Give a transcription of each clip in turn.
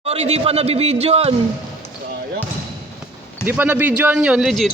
Sorry, di pa nabibidyoan. Sayang. Di pa nabidyoan yun, legit.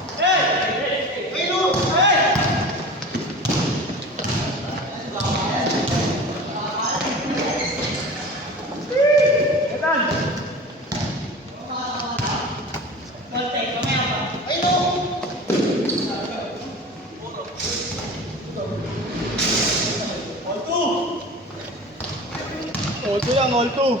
All 2 lang, all 2.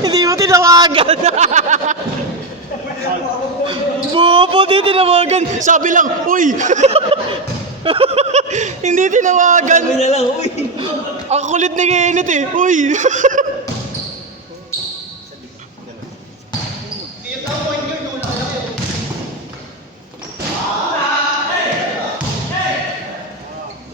Hindi mo tinawagan. Bobo, di tinawagan. Sabi lang, uy. Hindi tinawagan. Sabi niya lang, uy. Ang kulit ni Kenneth eh, uy.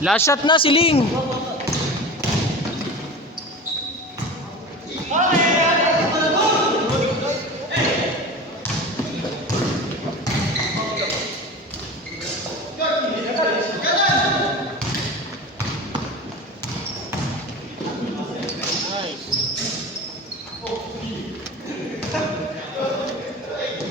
Last shot na si Ling.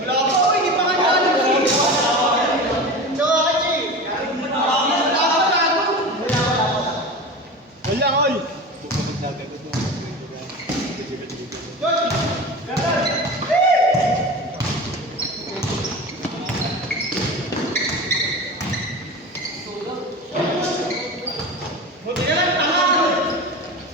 Wala, oy.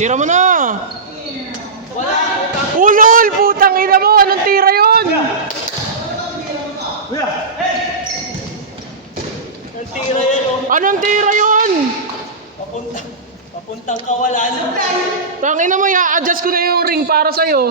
Tira mo na. Ulol, putang ina mo. Anong tira yun? Ang tira yan, oh. Anong tira yun? Papuntang kawalan. Tangina mo, i-adjust ko na yung ring para sa'yo.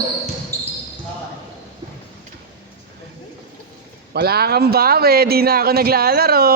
Wala kang bawi, di na ako naglalaro.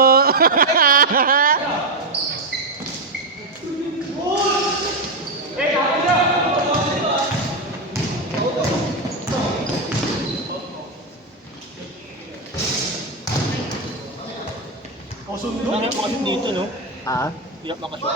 Hirap makashoot dito, no? Ah, Hirap makashoot.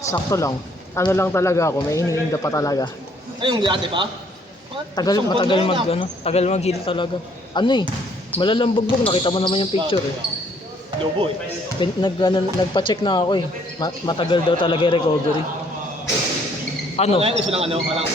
sakto lang. Ano lang talaga ako, may hinihinda pa talaga. Ay, yung dati pa? Tagal mag-heal talaga. Ano eh, malalambog-bog, nakita mo naman yung picture eh. Lobo, eh. Nagpa-check na ako eh. Matagal daw talaga yung recovery. Ano? Wala, isa lang, ano, walang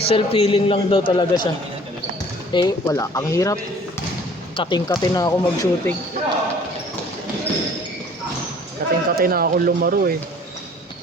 Self-healing lang daw talaga siya. Eh, wala. Ang hirap. Kating-kating na ako mag-shooting. Kating-kating na ako lumaro eh.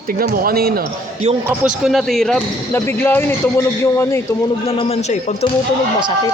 Tignan mo kanina, yung kapos ko na tirab, nabigla yun eh, tumunog yung ano eh, tumunog na naman siya eh. Pag tumutunog, masakit.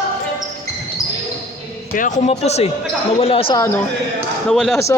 Kaya kumapos eh, nawala sa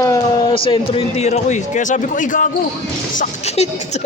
sentro yung tira ko eh. Kaya sabi ko, ay gago, sakit.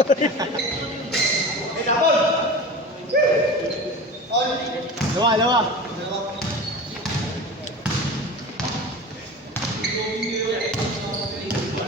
Lawa.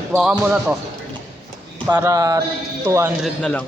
Waka mo na to. Para 200 na lang.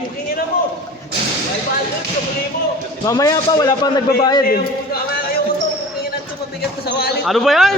Tingin na mo. 500, kabuli mo. Mamaya pa, wala pa nagbabayad eh. Ayaw ko to. Tingin na ito, mabigat ko sa wallet. Ano ba yan?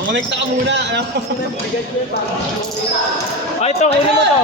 Mangonekta ka muna. Ay, ito, kunin mo to.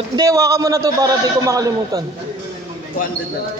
Hindi, waka mo na to para di ko makalimutan. 200 na lang.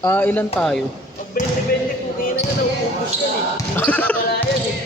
Ilan tayo? Pag 20-20 po, tingin na nyo, nauubos yan eh. Wala yan eh.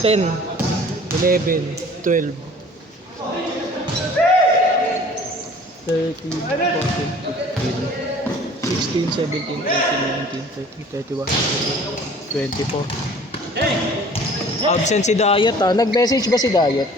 10, 11, 12, 13, 14, 15, 16, 17, 18, 19, 20, 21, 24. Absent si Dayat ah. Nag-message ba si Dayat?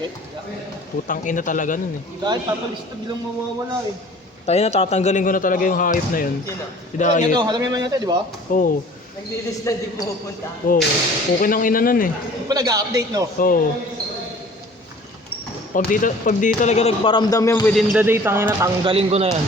Putang ina talaga nun eh. Kahit papalista bilang mawawala eh. Tayo na, tatanggalin ko na talaga yung hype na yun. Si Dayat. Alam mo naman natin, di ba? Oo. Nag-release na di pupunta. Oo. Okay nang ina nun eh. Hindi pa nag-update, no? Oo. Pag di talaga nagparamdam yan within the day, tangina, tanggalin ko na yan.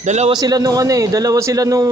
Dalawa sila nung ano eh. Dalawa sila nung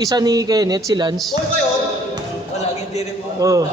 isa ni Kenneth, si Lance. Wala, hindi rin po. Oo.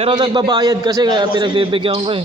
Pero nagbabayad kasi kaya pinagbibigyan ko eh.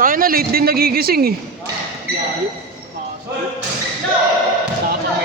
Tayo na late din nagigising eh.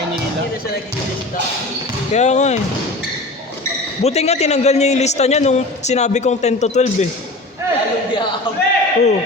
Hindi na siya nag-iilista. Kaya nga eh. Buti nga tinanggal niya yung lista niya nung sinabi kong 10 to 12 eh. Lalong di ako. Oo.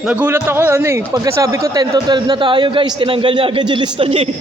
Nagulat ako ano eh. Pagkasabi ko 10 to 12 na tayo guys, tinanggal niya agad yung lista niya eh.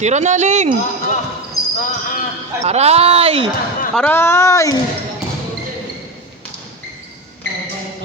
Tira na, Ling! Aray! Aray!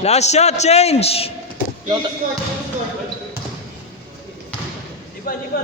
Last shot, change!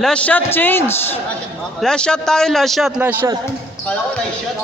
Last shot, change! Last shot tayo, last shot, last shot. Kala ko na shot.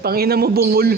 Pangina mo bungol.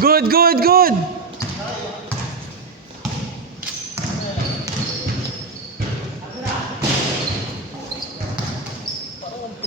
Good, good, good!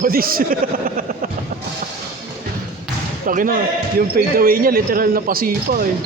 What is? Takin na, yung fade away niya literal na pasipa eh.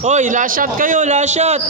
Hoy, last shot kayo, last shot.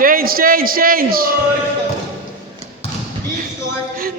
Change, change, change.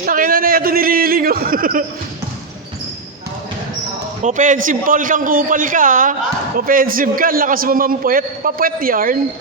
Takina na ito nililing oh. Offensive foul kang kupal ka ha. Offensive ka, lakas mo mampuet. Papuet yarn.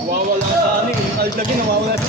Nawawala sa anin. Lagi nawawala sa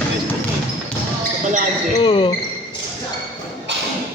balance. Oo.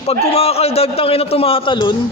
Pag kumakaldag, tangina tumatalon.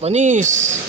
Panis.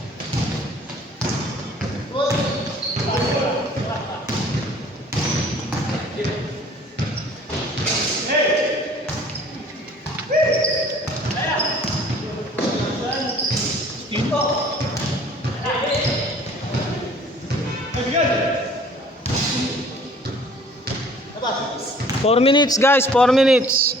Four minutes guys, 4 minutes.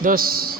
Dos.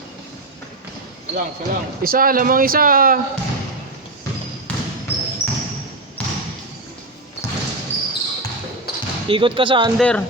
Salang. Isa, lamang isa. Ikot ka sa under.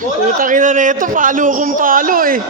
Putang ina na ito, palo kung palo eh.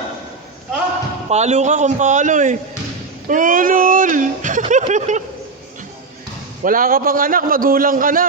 Palo ka kung palo eh. Ulol! Wala ka pang anak, magulang ka na.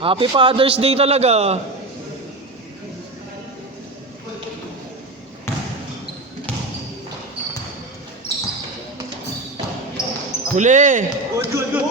Happy Father's Day talaga. Huli! Good.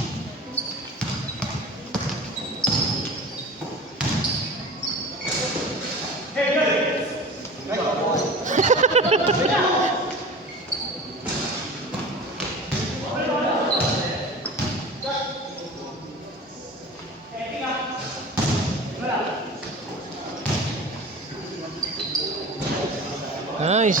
Nice.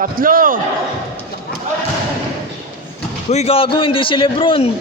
3. Uy, gago, hindi si Lebron.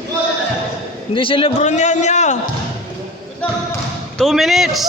Hindi si Lebron yan, ya. 2 minutes.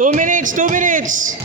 2 minutes, 2 minutes.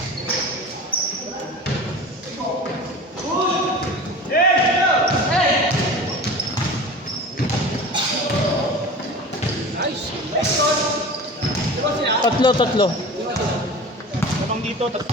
Tatlo. Abang dito, 3.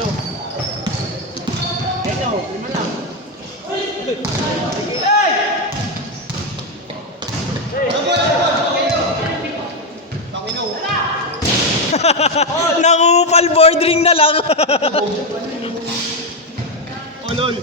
Ayun na, 5 lang. Nangupal bordering na lang. Olol.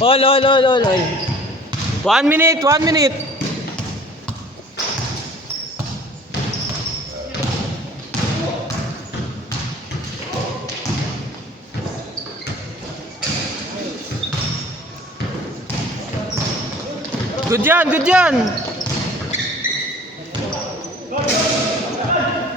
Ol. 1 minute, 1 minute. Good yan.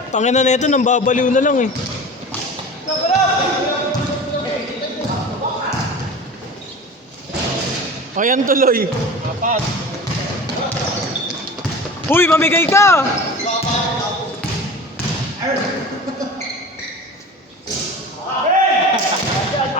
Tangina na ito, nang babaliw na lang eh. Ayan tuloy. Apat. Uy, mamigay ka!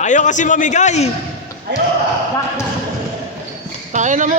Ayaw kasi mamigay. Tayo na mo,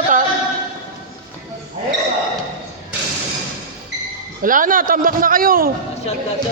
Wala na, tambak na kayo. Shot pass.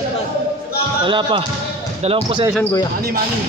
Wala pa. 2 possession, kuya. Mani.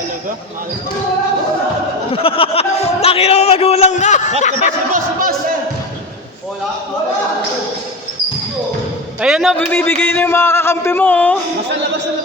Talaga? Takina mo, magulang ka! Labas! Ayan na, bibigay na yung mga kakampi mo. Oh. Labas na.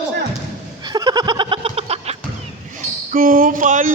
Kupal.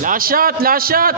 Last shot.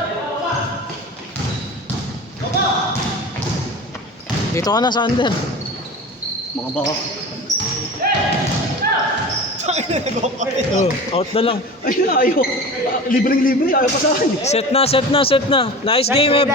Dito ka na, Sander. Mga baka. Oh, out na lang. Ayun, ayaw. Libre. Ayaw pa sa akin. Set na. Nice game, everyone.